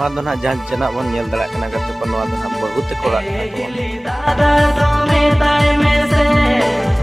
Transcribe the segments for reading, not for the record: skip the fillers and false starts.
नवा दो ना जहां जना बन नेल दड़ा कना गते को नवा दो ना बहुत कोड़ा दादा तो में ताय में से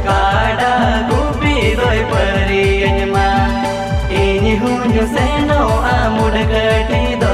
काडा गुपी दोय परी एनमा इनी हुनु से नो आमुड गटी दो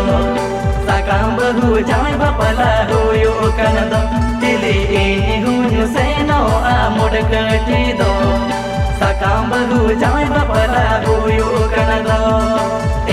साकाम बहु जाय बापला होयो कन दो तिली इनी हुनु से नो आमुड गटी दो साकाम बहु जाय बापला होयो कन दो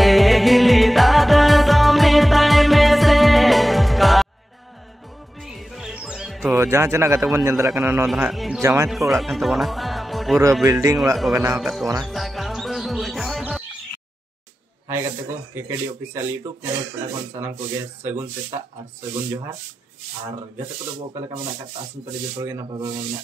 ए हिली दादा तो में ताय में से तो जहाँ जना गते बन नेल दड़ा कना नो ना जमाय को ओड़ा कन तबना पूरा बिल्डिंग ओड़ा को बनाव का तबना। हाय गते को केकेडी ऑफिशियल यूट्यूब चैनल पटा कोन सनम को गे सगुन सेता और सगुन जोहार और गते को बो कला का मना का आसन पर जो गे ना बाबा मना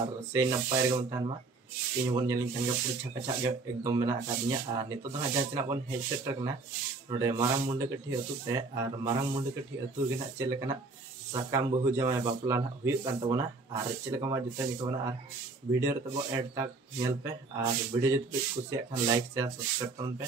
और से नपाय रे गमतान मा इन बन नेलिंग तंगा पूरा छका छक एकदम मेना का दिया और नितो दा जहाँ जना बन हेड सेट रखना नोडे मारांग मुंडे कठी अतु ते और मारांग मुंडे कठी अतु गे ना चेले कना साकाम बहु जमाय बापला ना हुयुग कान तबना और चेले कमा जते निकबना और वीडियो रे तबो एड तक नेल पे और वीडियो जते पे कुसिया खान लाइक शेयर सब्सक्राइब तबन पे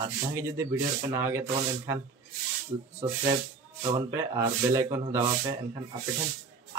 और जहां जदि वीडियो पे ना आगे तबन एनखान सब्सक्राइब तबन पे और बेल आइकन हो दबा पे एनखान आपे ठन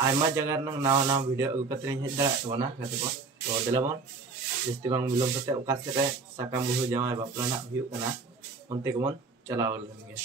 आयमा जगह नंग नावा नावा वीडियो अगु कतरे हेज दा तबना गते को तो देलाबन जस्ती बांग बिलम कते ओका से रे साकाम बहु जमाय बापला ना हुयुग कना ओनते कोमन चलाव लेंगे।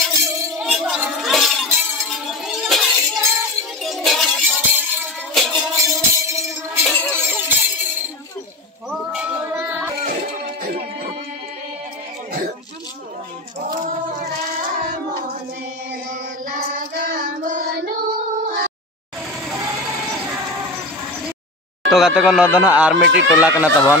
तो गते को नदन आर्मीटी टोला कना तबन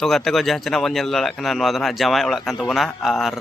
तो गते को जहाँ चना बन नेल दड़ा कना नवा दो ना जमाय ओड़ा कान तबना और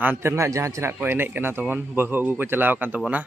हानते ना जहाँ चना को एने कना तबन बहु अगु को चलाव कान तबना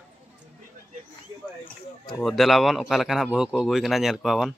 तो देलाबन ओका लकना बहु को अगुई कना नेल कोबन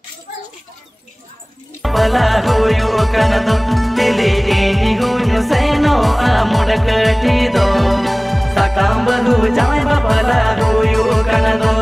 पला होयो कन दो तिली इनी हुनु से नो आमुड गटी दो साकाम बहु जाय बापला होयो कन दो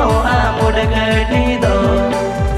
seno amud ketido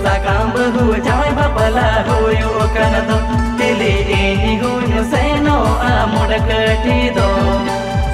sakam bahu jawai bapala huyu kanado tili ini hunyu seno amud ketido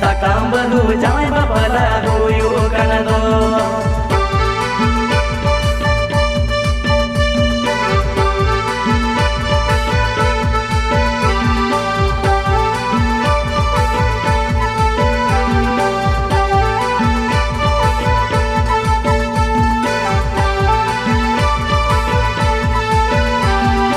sakam bahu jawai bapala huyu kanado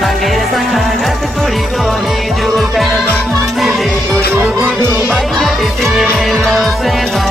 sange sangat kuri ko hiju kanado tili gudu gudu baik di sini lo seno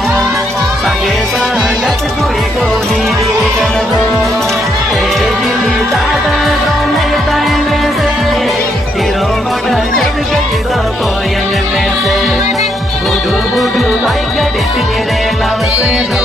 sange sangat kuri ko hiju kanado dili tada rome tai mese tiro moda jab ketido ko yang mese gudu gudu baik di sini lo seno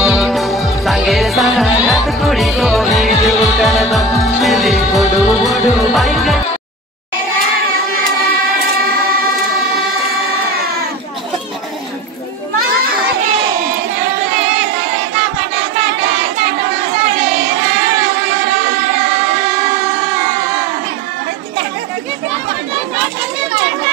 sange sangat kuri ko hiju kanado tili gudu gudu baik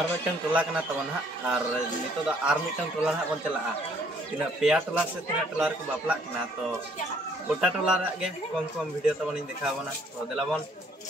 आर्मिटन टोला कना तबन हा are नितो दा आर्मिटन टोला हा बन चला तिना पेया टोला से तिना टोला को बापला कना तो गोटा टोला गे कम कम वीडियो तबन इन देखावना तो देलाबन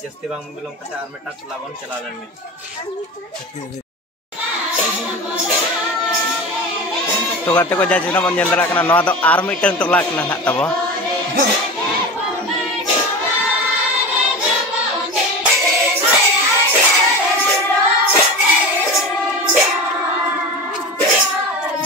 जस्ती बांग बिलोंग कते आर्मिटन टोला बन चला लेन में तो गाते को जाजना बन जंदरा कना नवा दो आर्मिटन टोला कना हा तबो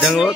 dengwo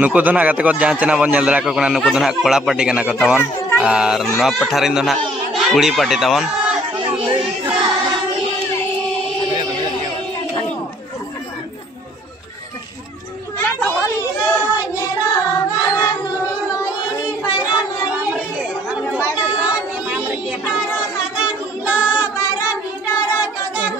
नुकु दो ना गाते को जहाँ चना बन जल्द रखो कना नुकु दो ना कोड़ा पार्टी कना को तवन और नवा पठारिन दो ना कुड़ी पार्टी तवन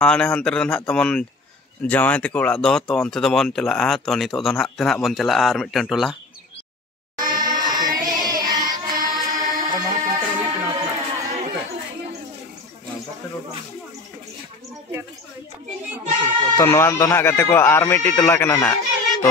आने हंतर दो ना तमन जवाई तक उड़ा दो तो अंते दो बन चला तो नितो दो ना तेना बन चला आर मिटन टोला तो नवा दो ना गाते को आर मिटी टोला कना ना तो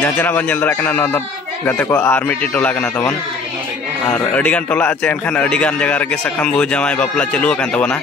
जहाँ चना बन जल्द रखना नवा गाते को आर मिटी टोला कना तवन और अडिगान टोला आचे एनखान अडिगान जगह रे सखम बहु जमाई बापला चलू आकान तबना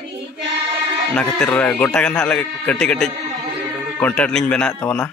ना खातिर गोटा गन हां लगे कटी कटी कॉन्टैक्ट लिंक बना तबना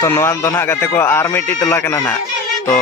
तो नवा दो ना गाते को आर मिटी टोला कना ना तो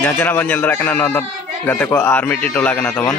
जहाँ चना बन जल्द रखना नवा गाते को आर मिटी टोला कना तबन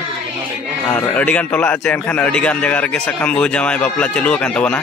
और अडिगान टोला आचे एनखान अडिगान जगह रे सखम बहु जमाई बापला चलू आकान तबना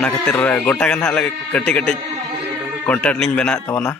ना खातिर गोटा गन हां लगे कटी कटी कॉन्टैक्ट लिंक बना तबना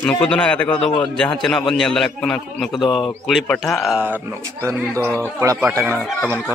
नुकु दो ना गाते को जहाँ चना बन जल्द रखना नुकु दो कुड़ी पाठा और नुकु दो कोड़ा पाठा कना तमन को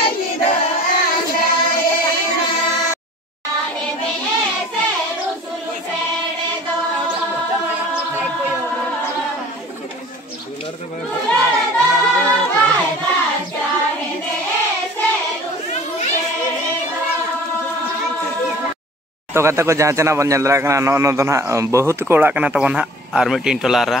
तो गाते को जहाँ चना बन जल्द रखना नो दो ना बहुत को उड़ा कना तबन हां आर मिटिन टोला रा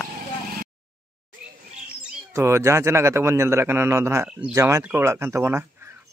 तो जहाँ चना गाते बन जल्द रखना नो दो ना जमाई को उड़ा कन तबना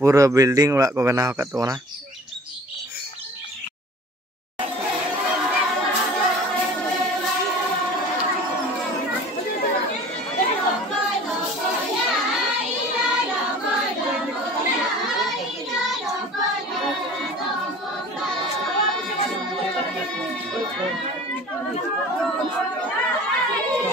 पूरा बिल्डिंग उड़ा को बनाव का तबना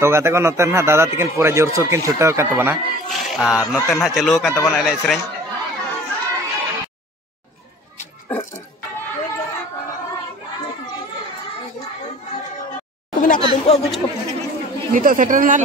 तो गाते को नोते ना दादा तकिन पूरा जोरसोर किन छुटाव का तबना और नोते ना चलू का तबना एने सेरें बिना को को कुछ को नितो सेटर ना ले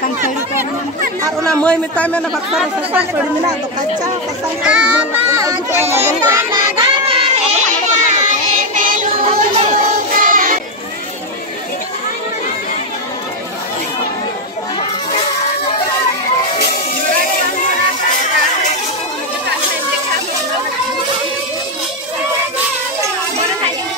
खान साड़ी का और ओना मय में ताय में ना बक्सा ससा पड़ी मिला तो कच्चा ससा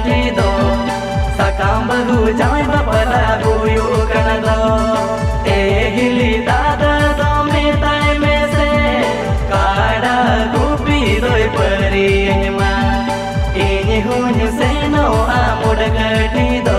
कटी दो साकाम बहु जाय बापला हुयु कना दो ए हिली दादा दो मेताय में से काड़ा गुपी दोय परी मा इनि हुन से नो आमुड कटी दो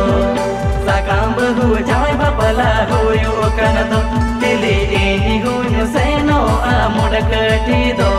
साकाम बहु जाय बापला हुयु कना दो हिली इनि हुन से नो आमुड कटी दो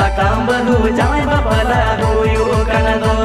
साकाम बहु जाय बापला हुयु कना दो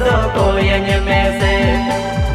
में से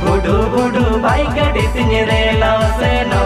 बुडू बुडू भाई गड़ी तिरे लाओ से नो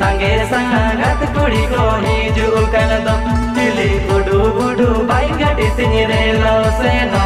संगे संगत कुड़ी को हिजू कन दो चिली बुडू बुडू भाई गड़ी तिरे लाओ से नो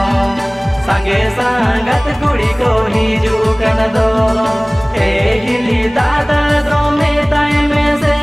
संगे संगत कुड़ी को हिजू कन दो ए हिली दादा दो मेताय में से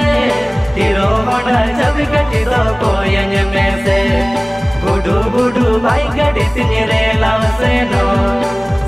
हिरो होड़ा जब गटी दो कोयन में से बुडू बुडू भाई गड़ी तिरे लाओ से नो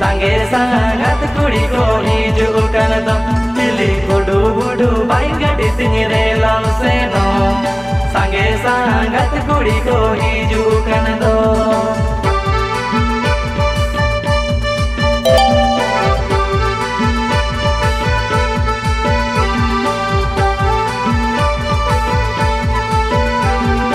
संगे संगत कुड़ी को हिजू कन दो चिली बुडू बुडू भाई गड़ी तिरे लाओ से नो संगे संगत कुड़ी को हिजू कन दो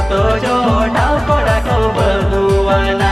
जो जोटाव कोड़ा को बहुआना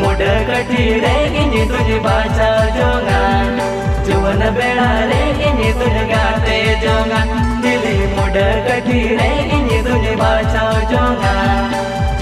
मुड कटी रे इनी तुझ बाचा जोगा जुवन बेड़ा रे इनी तुझ गाते जोगा दिली मुड कटी रे इनी तुझ बाचा जोगा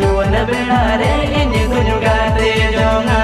जुवन बेड़ा रे इनी तुझ गाते जोगा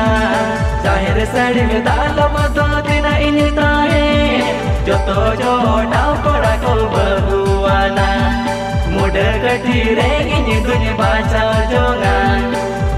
जाहिर सड़ी में दालो मतो दिन इनी ताहे जो तो जोटाव कोड़ा को बहुआना मुड कटी रे इनी तुझ बाचा जोगा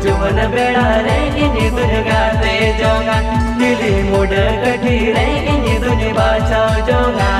जुवन बेड़ा रे इनी तुझ गाते जोगा दिली मुड कटी रे इनी तुझ बाचा जोगा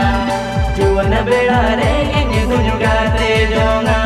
जुवन बेड़ा रे इनी तुझ गाते जोगा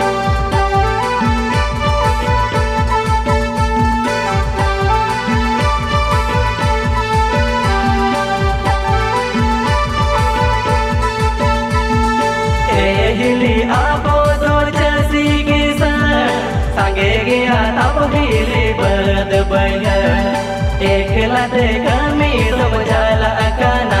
एक लाते कमी तुम जाला अकाना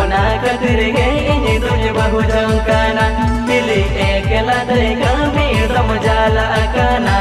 ओना कतिर गे इनी तुझ बहु जंकाना दिली एक लाते कमी तुम जाला अकाना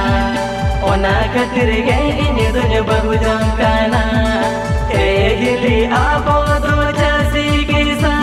ओना कतिर गे इनी तुझ बहु जंकाना ए हिली आपो दो जसी किसा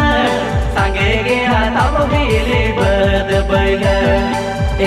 संगे गया तब हिली बद बया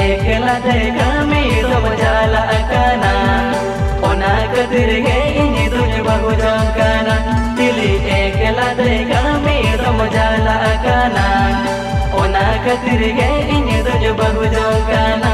एक लाते कमी तुम जाला अकाना ओना कतिर गे इनी तुझ बहु जंकाना दिली एक लाते कमी तुम जाला अकाना ओना कतिर गे इनी तुझ बहु जंकाना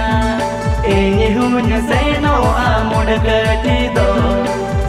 इनी हुन से नो आमुड कटी दो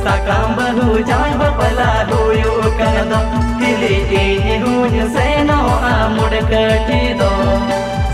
साकाम बहु जाय बापला हुयु कन दो दिली इनी हुन से नो आमुड कटी दो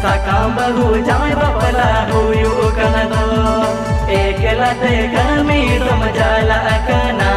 साकाम बहु जाय बापला हुयु कन दो एक लाते कमी तुम जाला अकाना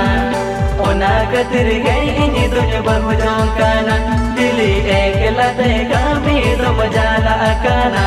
ओना कतिर गे इनी तुझ बहु जंकाना दिली एक लाते कमी तुम जाला अकाना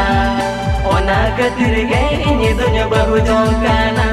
ओना कतिर गे इनी तुझ बहु जंकाना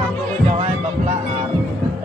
साकाम बाबू जावाई बापला और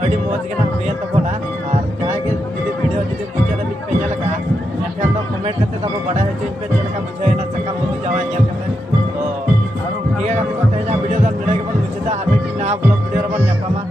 अड़ी मौज के ना हुए तबना और जहां के जुदी वीडियो जुदी मुझे भी पे नेल का एनखान तो कमेंट करते तब बड़ा है जो पे चलका बुझाय ना साकाम बाबू जावाई नेल करते तो ठीक है हम तेना वीडियो दल मिले के बन मुझे दा आर ना ब्लॉग वीडियो रबन नेपामा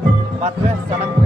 बात में सलाम